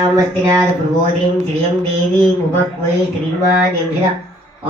नामस्तिनाथ प्रबोधिनीं श्रियं देवीं उपक्वै श्रीमादेवशिरा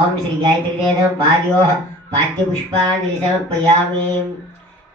ओम श्री गायत्री देवं पाद्योः पाद्यपुष्पाञ्जलि समर्पयामि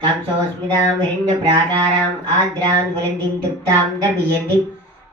कंसोऽस्मितां हिरण्यप्राकाराम् आद्रां ज्वलन्तीं तृप्तां दर्पयन्तीं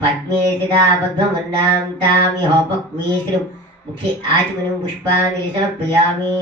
पद्मे स्थिता पद्मवर्णां तां यहोपक्वै श्रीं मुखे आचमनीं पुष्पाञ्जलि समर्पयामि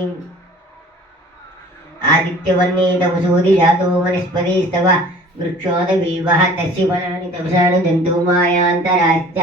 आदित्यवर्णे तमसोदि जातो वनस्पतिस्तव वृक्षोदबिल्वः तस्य फलानि तपसानि जन्तुमायान्तराश्च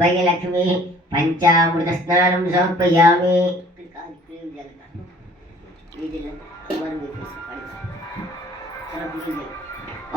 भयलक्ष्मीः पञ्चामृतस्नानं समर्पयामि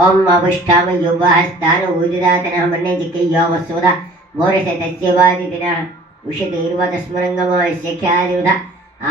ओम अभिष्ठाम योगहस्तान ऊर्जदातनः मन्ये जिक्यो वस्वदा मोरसे तस्य वादितिनः उषितैर्वतस्मरङ्गमस्य ख्यादिवदा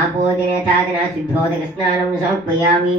आपोदिनथादना शुद्धोदकस्नानं समर्पयामि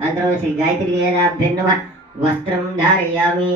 अनन्तरं श्री गायत्री देवताभ्यो नमः वस्त्रं धारयामि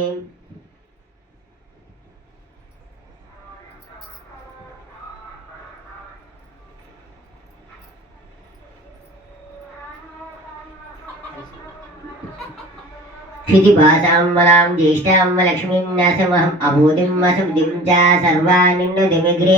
क्षितिभासां बलां ज्येष्ठां लक्ष्मीं नासमहम् अभूतिं असुदिं च सर्वानिन्नुदिमिग्रे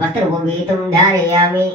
वस्त्रपुंवीतं धारयामि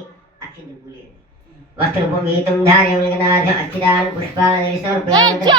वस्त्रपुंवीतं धारयामि गणाध अक्षितान् पुष्पाणि समर्पयामि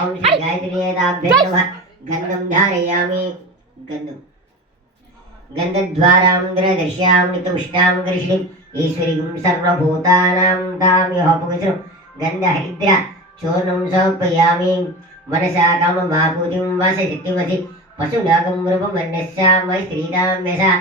ओम श्री गायत्री देवताभ्यो नमः गन्धं धारयामि गन्धद्वारां ग्रहदर्श्यां नितुष्टां गृह्णीं ईश्वरीं सर्वभूतानां तां यहोपविश्रु गन्धहरिद्रा चूर्णं समर्पयामि मनसा काममापूतिं वसशक्तिमसि पशुनागं रूपमन्यस्यामि श्रीरां यसा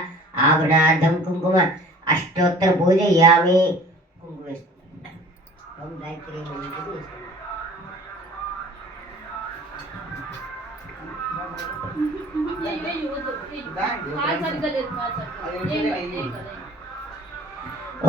आभरणार्थं कुङ्कुम अष्टोत्तर पूजयामि ओम गायत्री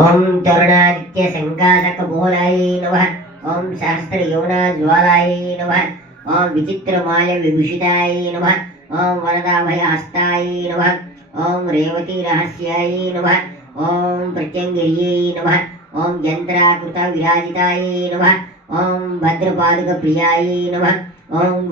ओम तरुणादित्य संकाशकबोलाय नमः ओम सहस्रयोनाज्वालाय नमः ओम विचित्रमाल विभूषिताय नमः ओम वरदाभयहस्ताय नमः ओम रेवती रहस्याय नमः ओम प्रत्यंगिर्यै नमः ओम यंत्राकृत विराजिताय नमः ओम भद्रपादुकप्रियाय नमः ओम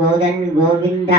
गोविंद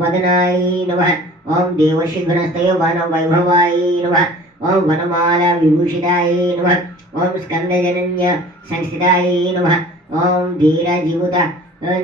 वदनाय नमः ओम देवर्षिगणस्तयो वैभवाय नमः ओम वनमाला विभूषिताय नमः ओम स्कंदजनन्य संस्थिताय नमः ओम धीरजीवुत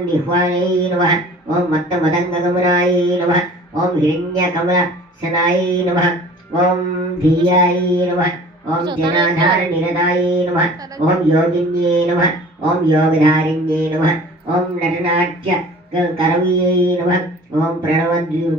निह्वाय नमः ओम मत्तमदङ्गगमनाय नमः ओम हिरण्यकमलसनाय नमः ओम धीयाय नमः ओम जनाधारनिरताय नमः ओम योगिन्ये नमः ओम योगधारिण्ये नमः ओम नटनाट्य करवीये नमः ओम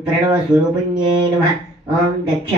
प्रणवस्वरूपिण्ये नमः ओम दक्ष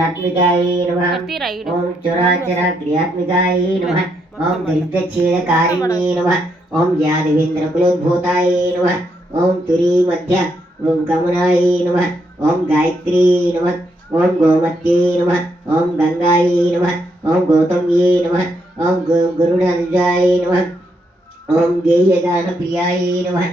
रात्मिकाय नमः ओम चराचर क्रियात्मिकाय नमः ओम दरिद्रच्छेदकारिण्ये नमः ओम यादवेन्द्रकुलोद्भूताय नमः ओम तुरी मध्य गमनाय नमः ओम गायत्री नमः ओम गोमत्ये नमः ओम गंगाय नमः ओम गौतम्ये नमः ओम गरुड़ध्वजाय नमः ओम गेयगानप्रियाय नमः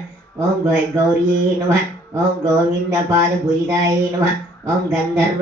ओम गौर्ये नमः ओम गोविंदपादपूजिताय नमः ओम गंधर्व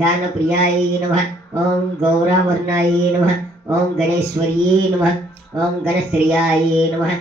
गानप्रियाय नमः ओम गौरावर्णाय नमः ओम गणेश्वर्ये नमः ओम गणश्रियाय नमः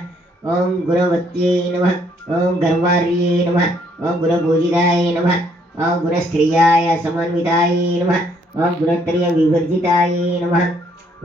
ओम गुणवत्ये नमः ओम गर्वार्ये नमः ओम गुणपूजिताय नमः ओम गुणस्त्रियाय समन्विताय नमः ओम गुणत्रय विवर्जिताय नमः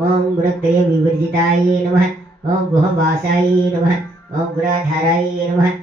ओम गुणत्रय विवर्जिताय नमः ओम गुहवासाय नमः ओम गुणाधाराय नमः